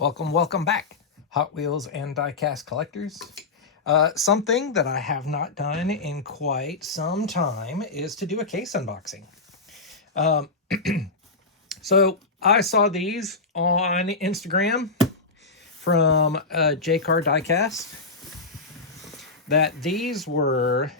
Welcome back, Hot Wheels and diecast collectors. Something that I have not done in quite some time is to do a case unboxing. So I saw these on Instagram from JCarDiecast, that these were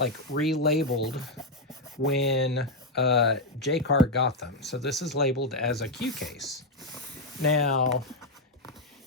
like relabeled when JCar got them. So this is labeled as a Q case. Now,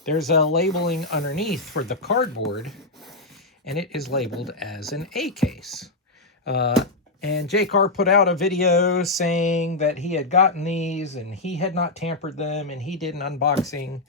there's a labeling underneath for the cardboard, and it is labeled as an A case. And JCar put out a video saying that he had gotten these and he had not tampered them, and he did an unboxing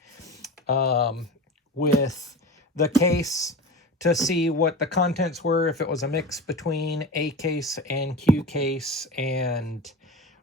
with the case to see what the contents were, if it was a mix between A case and Q case, and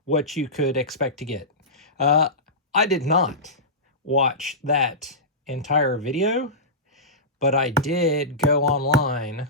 what you could expect to get. I did not watch that entire video, but I did go online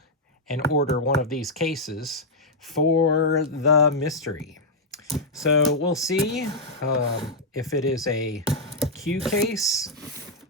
and order one of these cases for the mystery. So we'll see if it is a Q case.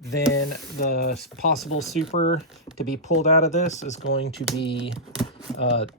Then the possible super to be pulled out of this is going to be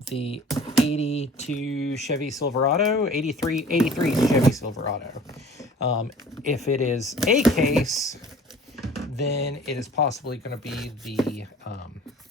the 82 Chevy Silverado, 83 Chevy Silverado. If it is a case, then it is possibly going to be the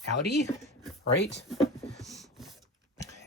Audi, right?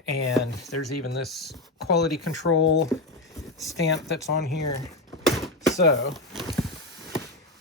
And there's even this quality control stamp that's on here. So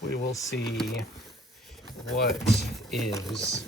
we will see what is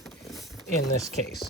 in this case.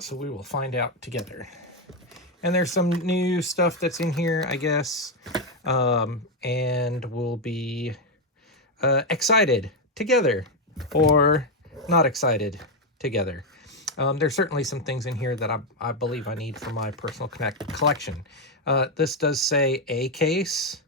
So we will find out together. And there's some new stuff that's in here, I guess. And we'll be excited together, or not excited together. There's certainly some things in here that I believe I need for my personal collection. This does say A case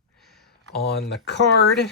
on the card,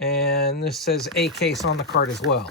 and this says A case on the card as well.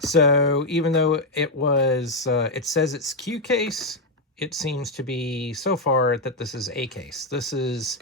So even though it was, it says it's Q case, it seems to be so far that this is A case. This is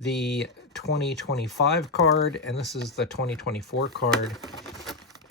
the 2025 card, and this is the 2024 card,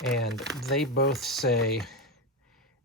and they both say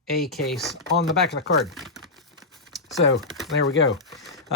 A case on the back of the card. So there we go.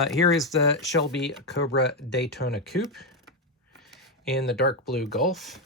Here is the Shelby Cobra Daytona Coupe in the dark blue Gulf.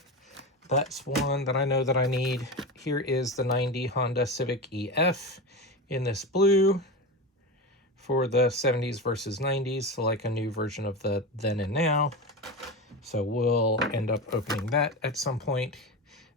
That's one that I know that I need. Here is the 90 Honda Civic EF in this blue for the 70s versus 90s, so like a new version of the then and now. So we'll end up opening that at some point.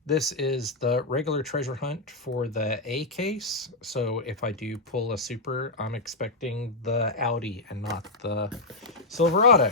This is the regular treasure hunt for the A case. So if I do pull a super, I'm expecting the Audi and not the Silverado.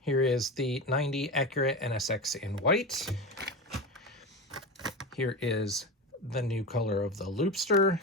Here is the 90 Acura NSX in white. Here is the new color of the Loopster.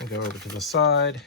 And go over to the side.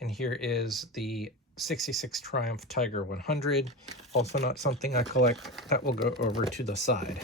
And here is the 66 Triumph Tiger 100. Also not something I collect. That will go over to the side.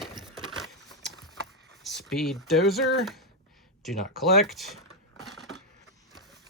Speed Dozer. Do not collect.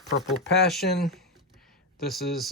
Purple Passion. This is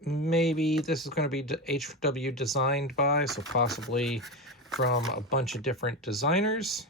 maybe this is going to be HW designed by, so possibly from a bunch of different designers.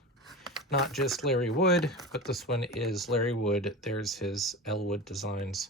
Not just Larry Wood, but this one is Larry Wood. There's his Elwood designs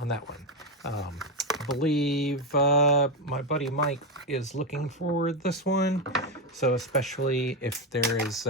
on that one. I believe my buddy Mike is looking for this one, so especially if there is,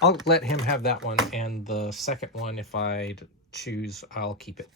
I'll let him have that one, and the second one, if I choose, I'll keep it.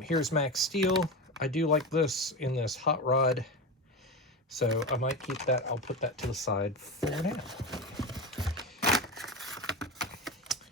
Here's Max Steel. I do like this in this hot rod, so I might keep that. I'll put that to the side for now.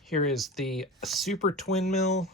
Here is the Super Twin Mill.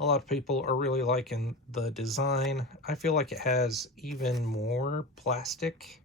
A lot of people are really liking the design. I feel like it has even more plastic.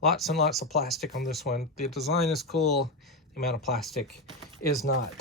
Lots and lots of plastic on this one. The design is cool. The amount of plastic is not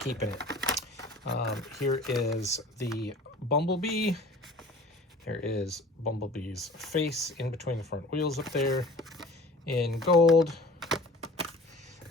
keeping it. Here is the Bumblebee. There is Bumblebee's face in between the front wheels up there in gold.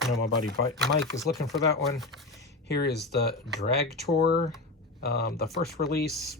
I know my buddy Mike is looking for that one. Here is the Drag Tour, the first release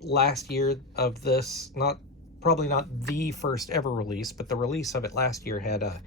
last year of this, not probably not the first ever release, but the release of it last year had a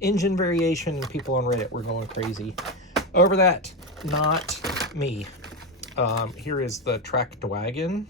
engine variation, and people on Reddit were going crazy over that. Not me. Here is the tracked wagon.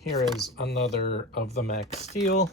Here is another of the Max Steel.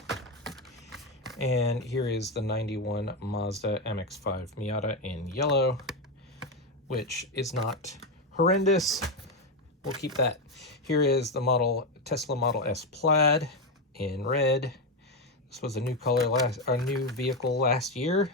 And here is the 91 Mazda MX-5 Miata in yellow, which is not horrendous. We'll keep that. Here is the Tesla Model S Plaid in red. This was a new color new vehicle last year.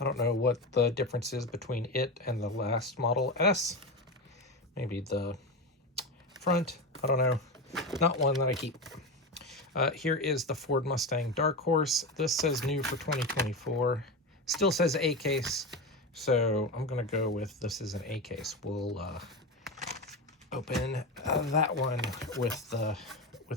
I don't know what the difference is between it and the last Model S. Maybe the front. I don't know. Not one that I keep. Here is the Ford Mustang Dark Horse. This says new for 2024. Still says A case, so I'm gonna go with this is an A case. We'll open that one with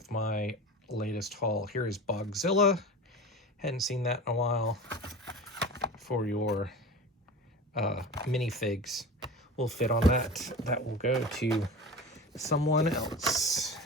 my latest haul. Here is Bogzilla. Hadn't seen that in a while. For your minifigs, will fit on that. That will go to someone else.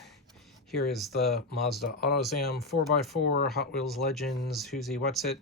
Here is the Mazda AutoZam 4x4 Hot Wheels Legends Who's He What's It.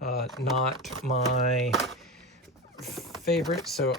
Not my favorite, so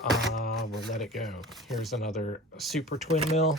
we'll let it go. Here's another Super Twin Mill.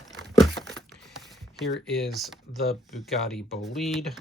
Here is the Bugatti Bolide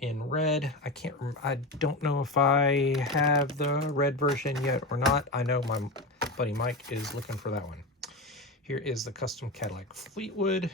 in red. I don't know if I have the red version yet or not. I know my buddy Mike is looking for that one. Here is the custom Cadillac Fleetwood.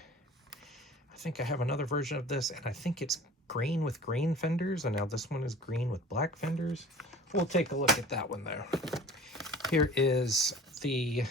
I think I have another version of this, and I think it's green with green fenders, and now this one is green with black fenders. We'll take a look at that one though. Here is the,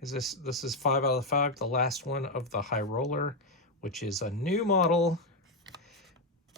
this is 5 out of 5, the last one of the High Roller, which is a new model.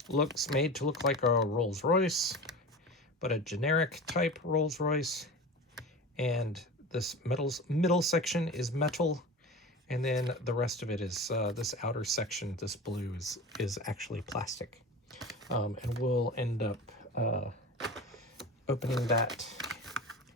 Looks made to look like a Rolls Royce, but a generic type Rolls Royce. And this middle section is metal, and then the rest of it is this outer section, this blue is actually plastic. And we'll end up opening that.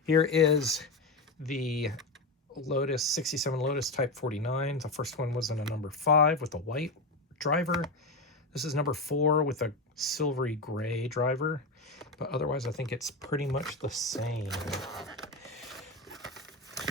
Here is the Lotus 67 Lotus Type 49. The first one was in a number 5 with a white driver. This is number 4 with a silvery gray driver, but otherwise I think it's pretty much the same.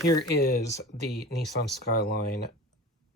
Here is the Nissan Skyline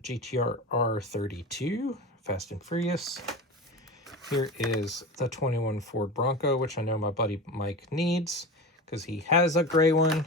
GTR R32 Fast and Furious. Here is the 21 Ford Bronco, which I know my buddy Mike needs because he has a gray one.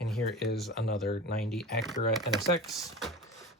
And here is another 90 Acura NSX.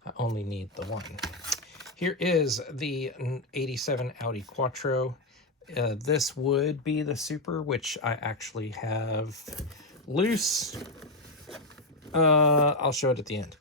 I only need the one. Here is the 87 Audi Quattro. This would be the Super, which I actually have loose. I'll show it at the end.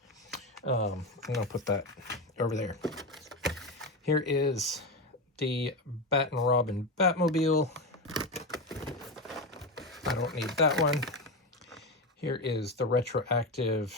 I'm going to put that over there. Here is the Bat and Robin Batmobile. I don't need that one. Here is the retroactive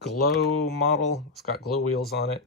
glow model. It's got glow wheels on it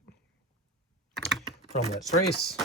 from Let's Race.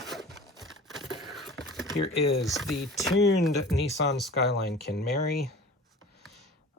Here is the tuned Nissan Skyline Kinmary.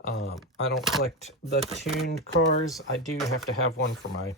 I don't collect the tuned cars. I do have to have one for my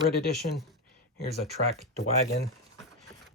Red Edition. Here's a tracked wagon.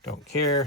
Don't care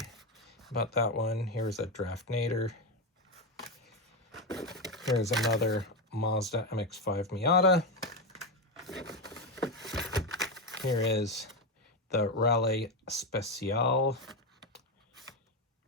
about that one. Here's a Draftnator. Here's another Mazda MX-5 Miata. Here is the Rally Special,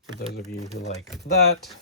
for those of you who like that.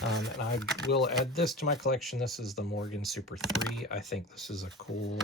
And I will add this to my collection. This is the Morgan Super 3. I think this is a cool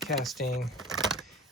casting.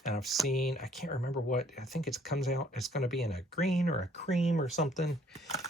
And I've seen, I can't remember what, I think it comes out, it's going to be in a green or a cream or something.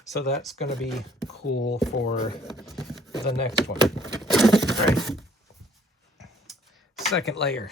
So that's going to be cool for the next one. All right. Second layer.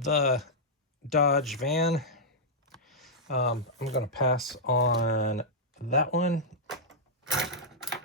The Dodge van. I'm going to pass on that one.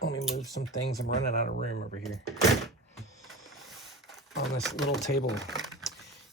Let me move some things. I'm running out of room over here on this little table.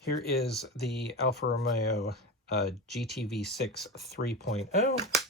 Here is the Alfa Romeo GTV6 3.0.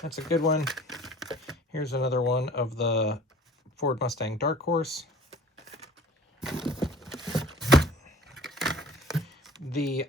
That's a good one. Here's another one of the Ford Mustang Dark Horse. the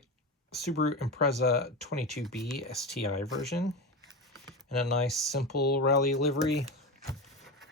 Subaru Impreza 22B STI version in a nice simple rally livery.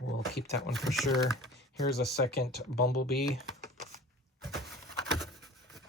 We'll keep that one for sure. Here's a second Bumblebee.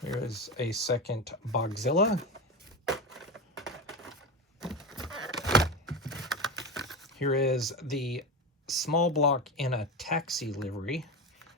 Here's a second Bogzilla. Here is the small block in a taxi livery.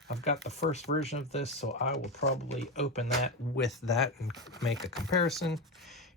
I've got the first version of this, so I will probably open that with that and make a comparison.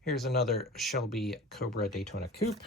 Here's another Shelby Cobra Daytona Coupe.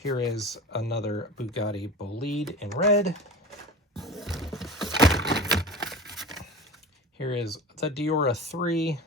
Here is another Bugatti Bolide in red. Here is the Diora 3,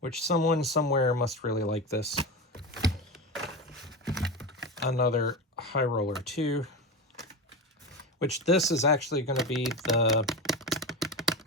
which someone somewhere must really like this. Another High Roller 2, which this is actually going to be the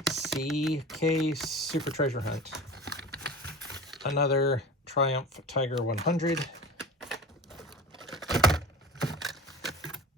CK Super Treasure Hunt. Another Triumph Tiger 100.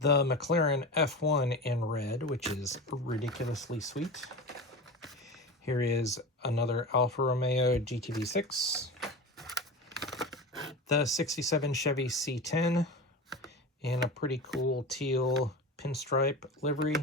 The McLaren F1 in red, which is ridiculously sweet. Here is another Alfa Romeo GTV6. The 67 Chevy C10 in a pretty cool teal pinstripe livery.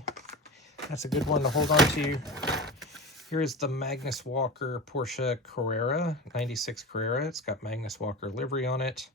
That's a good one to hold on to. Here is the Magnus Walker Porsche Carrera, 96 Carrera. It's got Magnus Walker livery on it.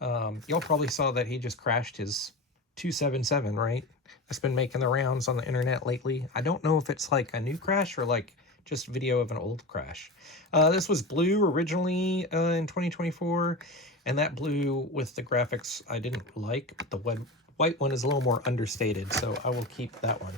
Y'all probably saw that he just crashed his 277, right? That's been making the rounds on the internet lately. I don't know if it's like a new crash or like just video of an old crash. This was blue originally in 2024, and that blue with the graphics I didn't like, but the white one is a little more understated, so I will keep that one.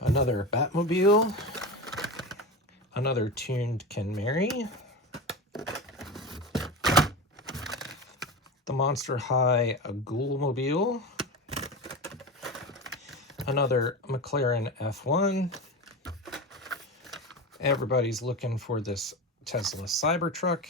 Another Batmobile. Another tuned Ken Mary. The Monster High Ghoulmobile. Another McLaren F1. Everybody's looking for this Tesla Cybertruck.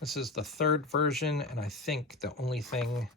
This is the third version, and I think the only thing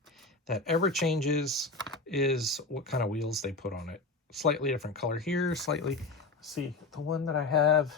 that ever changes is what kind of wheels they put on it. Slightly different color here, slightly. Let's see, the one that I have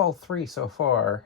all three so far.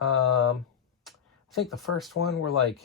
I think the first one were like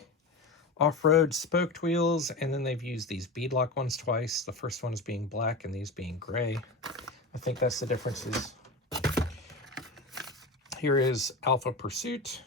off-road spoked wheels, and then they've used these beadlock ones twice. The first one is being black and these being gray. I think that's the differences. Here is Alpha Pursuit.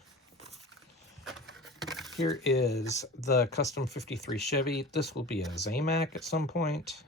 Here is the Custom 53 Chevy. This will be a Zamac at some point,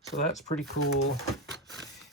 so that's pretty cool.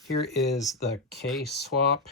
Here is the K-Swap,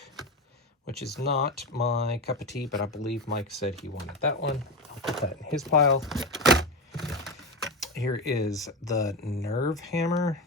which is not my cup of tea, but I believe Mike said he wanted that one. I'll put that in his pile. Here is the Nerve Hammer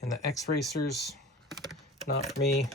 and the X-Racers. Not for me.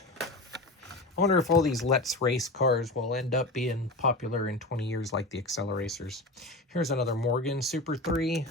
I wonder if all these Let's Race cars will end up being popular in 20 years like the Acceleracers. Here's another Morgan Super 3.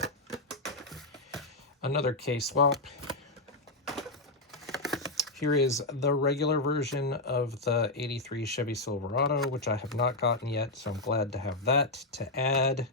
Another K-Swap. Here is the regular version of the 83 Chevy Silverado, which I have not gotten yet, so I'm glad to have that to add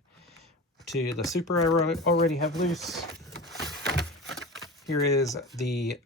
to the Super I already have loose. Here is the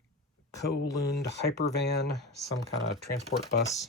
Kowloon Hypervan, some kind of transport bus.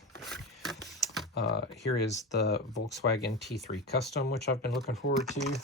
Here is the Volkswagen T3 Custom, which I've been looking forward to.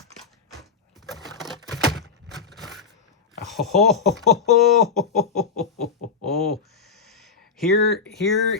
Here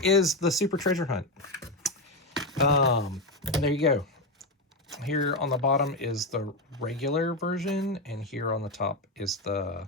is the Super Treasure Hunt. There you go. Here on the bottom is the regular version, and here on the top is the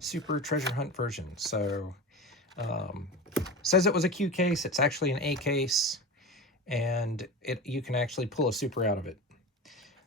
Super Treasure Hunt version. So says it was a Q case. It's actually an A case, and you can actually pull a Super out of it.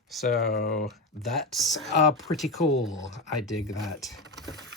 So that's pretty cool. I dig that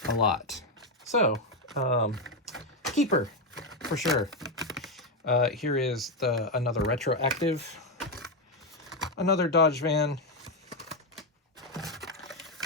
a lot. So keeper for sure. Here is another retroactive, another Dodge van,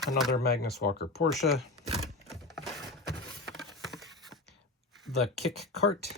another Magnus Walker Porsche, the Kick Cart,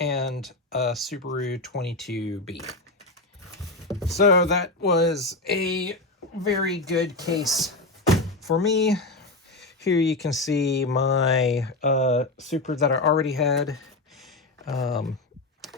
and a Subaru 22B. So that was a very good case for me. Here you can see my super that I already had. And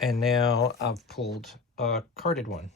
now I've pulled a carded one.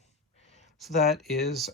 So that is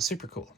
super cool.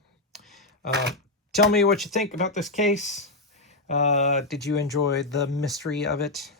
Tell me what you think about this case. Did you enjoy the mystery of it?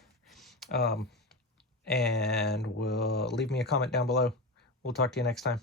And leave me a comment down below. We'll talk to you next time.